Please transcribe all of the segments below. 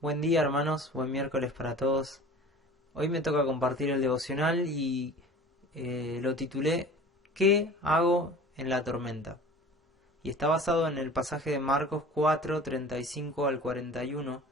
Buen día hermanos, buen miércoles para todos. Hoy me toca compartir el devocional y lo titulé ¿Qué hago en la tormenta? Y está basado en el pasaje de Marcos 4, 35 al 41,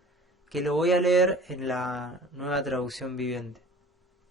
que lo voy a leer en la nueva traducción viviente.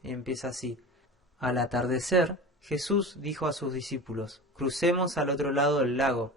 Y empieza así. Al atardecer, Jesús dijo a sus discípulos, crucemos al otro lado del lago.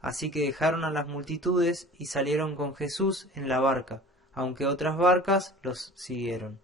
Así que dejaron a las multitudes y salieron con Jesús en la barca, aunque otras barcas los siguieron.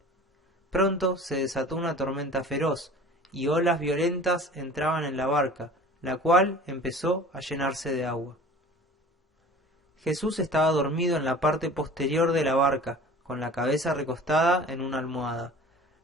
Pronto se desató una tormenta feroz, y olas violentas entraban en la barca, la cual empezó a llenarse de agua. Jesús estaba dormido en la parte posterior de la barca, con la cabeza recostada en una almohada.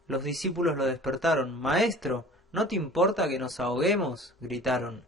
Los discípulos lo despertaron. Maestro, ¿no te importa que nos ahoguemos?, gritaron.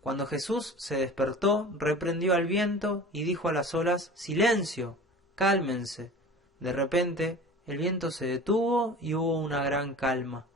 Cuando Jesús se despertó, reprendió al viento y dijo a las olas, «Silencio, cálmense». De repente, el viento se detuvo y hubo una gran calma.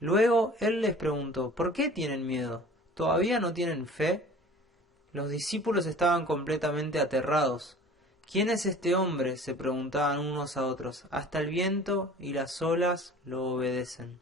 Luego él les preguntó, ¿por qué tienen miedo? ¿Todavía no tienen fe? Los discípulos estaban completamente aterrados. ¿Quién es este hombre?, se preguntaban unos a otros. Hasta el viento y las olas lo obedecen.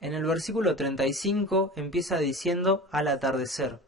En el versículo 35 empieza diciendo al atardecer.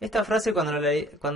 Esta frase cuando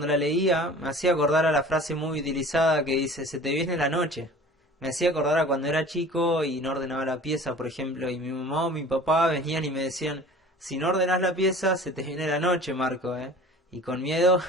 la leía me hacía acordar a la frase muy utilizada que dice se te viene la noche. Me hacía acordar a cuando era chico y no ordenaba la pieza, por ejemplo, y mi mamá o mi papá venían y me decían si no ordenas la pieza se te viene la noche, Marco, ¿eh? Y con miedo,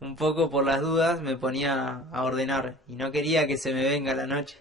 un poco por las dudas, me ponía a ordenar y no quería que se me venga la noche.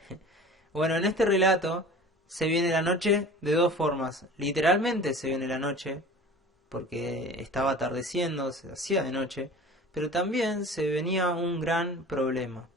Bueno, en este relato se viene la noche de dos formas. Literalmente se viene la noche, porque estaba atardeciendo, se hacía de noche, pero también se venía un gran problema.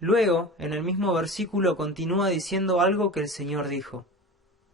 Luego, en el mismo versículo continúa diciendo algo que el Señor dijo.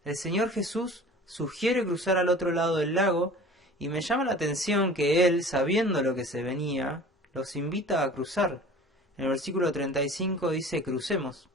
El Señor Jesús sugiere cruzar al otro lado del lago y me llama la atención que Él, sabiendo lo que se venía, los invita a cruzar. En el versículo 35 dice crucemos.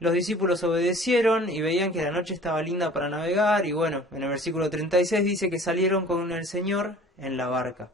Los discípulos obedecieron y veían que la noche estaba linda para navegar y bueno, en el versículo 36 dice que salieron con el Señor en la barca.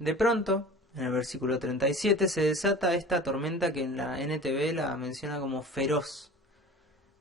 De pronto, en el versículo 37 se desata esta tormenta que en la NTV la menciona como feroz.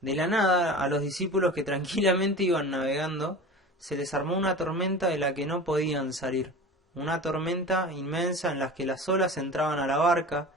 De la nada, a los discípulos que tranquilamente iban navegando, se les armó una tormenta de la que no podían salir. Una tormenta inmensa en la que las olas entraban a la barca,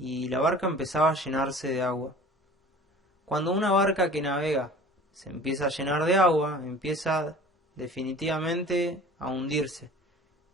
y la barca empezaba a llenarse de agua. Cuando una barca que navega se empieza a llenar de agua, empieza definitivamente a hundirse.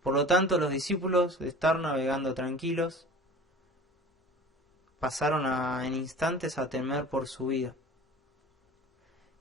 Por lo tanto, los discípulos, de estar navegando tranquilos, pasaron en instantes a temer por su vida.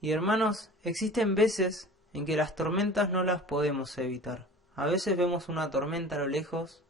Y hermanos, existen veces en que las tormentas no las podemos evitar. A veces vemos una tormenta a lo lejos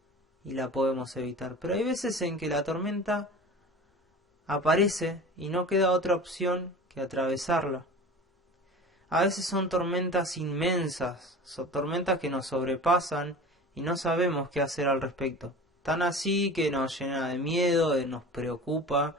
y la podemos evitar. Pero hay veces en que la tormenta aparece y no queda otra opción que atravesarla. A veces son tormentas inmensas, son tormentas que nos sobrepasan y no sabemos qué hacer al respecto. Tan así que nos llena de miedo, nos preocupa,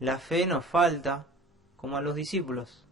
la fe nos falta, como a los discípulos.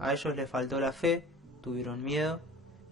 A ellos les faltó la fe, tuvieron miedo,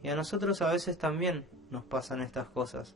y a nosotros a veces también nos pasan estas cosas.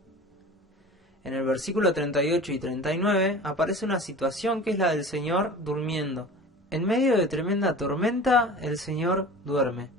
En el versículo 38 y 39 aparece una situación que es la del Señor durmiendo. En medio de tremenda tormenta, el Señor duerme.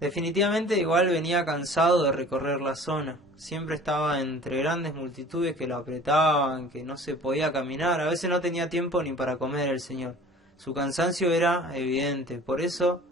Definitivamente igual venía cansado de recorrer la zona. Siempre estaba entre grandes multitudes que lo apretaban, que no se podía caminar. A veces no tenía tiempo ni para comer el Señor. Su cansancio era evidente, por eso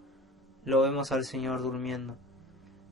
lo vemos al Señor durmiendo.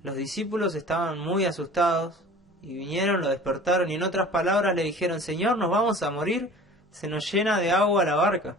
Los discípulos estaban muy asustados y vinieron, lo despertaron y en otras palabras le dijeron, Señor, nos vamos a morir, se nos llena de agua la barca.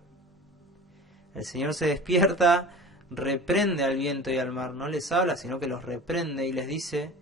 El Señor se despierta, reprende al viento y al mar, no les habla, sino que los reprende y les dice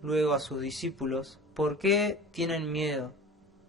luego a sus discípulos, ¿por qué tienen miedo?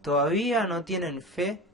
¿Todavía no tienen fe?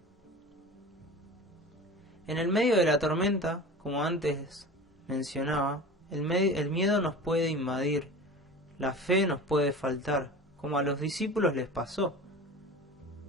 En el medio de la tormenta, como antes mencionaba, el miedo nos puede invadir, la fe nos puede faltar, como a los discípulos les pasó.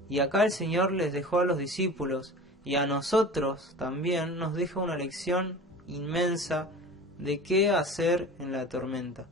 Y acá el Señor les dejó a los discípulos y a nosotros también nos deja una lección inmensa de qué hacer en la tormenta.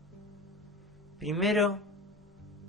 Primero,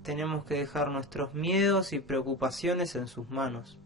tenemos que dejar nuestros miedos y preocupaciones en sus manos.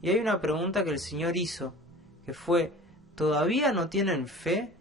Y hay una pregunta que el Señor hizo, que fue: ¿todavía no tienen fe?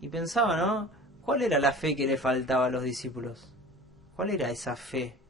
Y pensaba, ¿no? ¿Cuál era la fe que le faltaba a los discípulos? ¿Cuál era esa fe?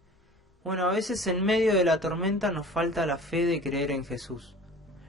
Bueno, a veces en medio de la tormenta nos falta la fe de creer en Jesús.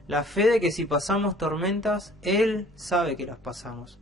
La fe de que si pasamos tormentas, Él sabe que las pasamos.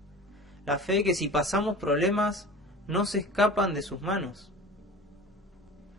La fe de que si pasamos problemas, no se escapan de sus manos.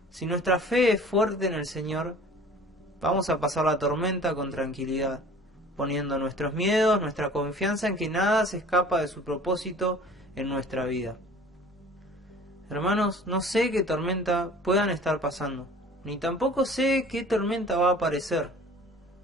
Si nuestra fe es fuerte en el Señor, vamos a pasar la tormenta con tranquilidad, poniendo nuestros miedos, nuestra confianza en que nada se escapa de su propósito en nuestra vida. Hermanos, no sé qué tormenta puedan estar pasando, ni tampoco sé qué tormenta va a aparecer,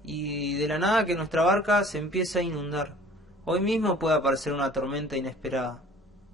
y de la nada que nuestra barca se empiece a inundar. Hoy mismo puede aparecer una tormenta inesperada.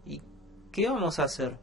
¿Y qué vamos a hacer?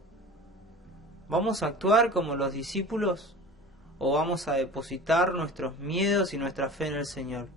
¿Vamos a actuar como los discípulos o vamos a depositar nuestros miedos y nuestra fe en el Señor?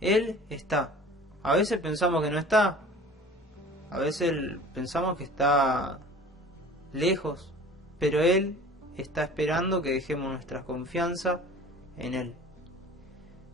Él está. A veces pensamos que no está, a veces pensamos que está lejos, pero Él está esperando que dejemos nuestra confianza en Él.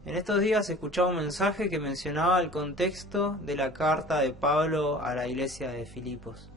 En estos días escuchaba un mensaje que mencionaba el contexto de la carta de Pablo a la iglesia de Filipos.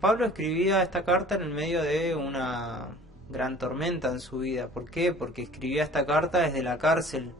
Pablo escribía esta carta en el medio de una gran tormenta en su vida. ¿Por qué? Porque escribía esta carta desde la cárcel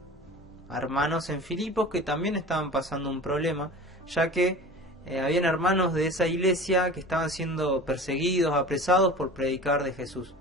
a hermanos en Filipos que también estaban pasando un problema, ya que habían hermanos de esa iglesia que estaban siendo perseguidos, apresados por predicar de Jesús.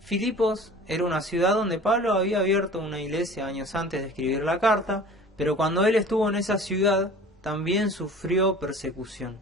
Filipos era una ciudad donde Pablo había abierto una iglesia años antes de escribir la carta, pero cuando él estuvo en esa ciudad también sufrió persecución.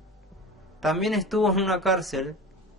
También estuvo en una cárcel,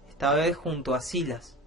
esta vez junto a Silas.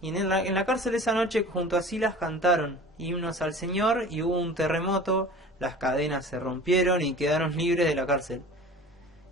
Y en la cárcel esa noche junto a Silas cantaron himnos al Señor y hubo un terremoto, las cadenas se rompieron y quedaron libres de la cárcel.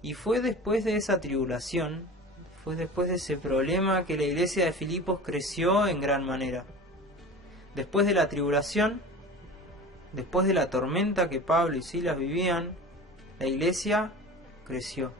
Y fue después de esa tribulación, fue después de ese problema que la iglesia de Filipos creció en gran manera. Después de la tribulación, después de la tormenta que Pablo y Silas vivían, la iglesia creció.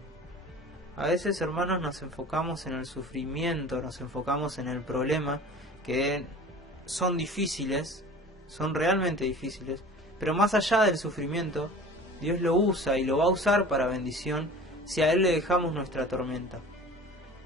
A veces, hermanos, nos enfocamos en el sufrimiento, nos enfocamos en el problema, que son difíciles, son realmente difíciles, pero más allá del sufrimiento, Dios lo usa y lo va a usar para bendición si a Él le dejamos nuestra tormenta.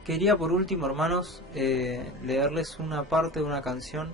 Quería por último, hermanos, leerles una parte de una canción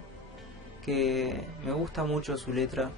que me gusta mucho su letra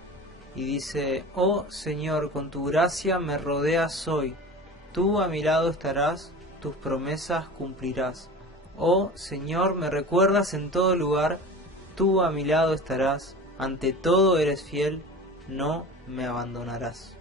y dice: oh Señor, con tu gracia me rodeas hoy, tú a mi lado estarás, tus promesas cumplirás. Oh Señor, me recuerdas en todo lugar, tú a mi lado estarás, ante todo eres fiel, no me abandonarás.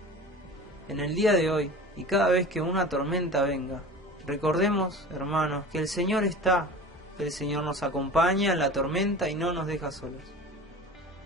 En el día de hoy, y cada vez que una tormenta venga, recordemos, hermanos, que el Señor está, que el Señor nos acompaña en la tormenta y no nos deja solos.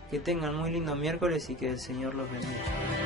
Que tengan muy lindo miércoles y que el Señor los bendiga.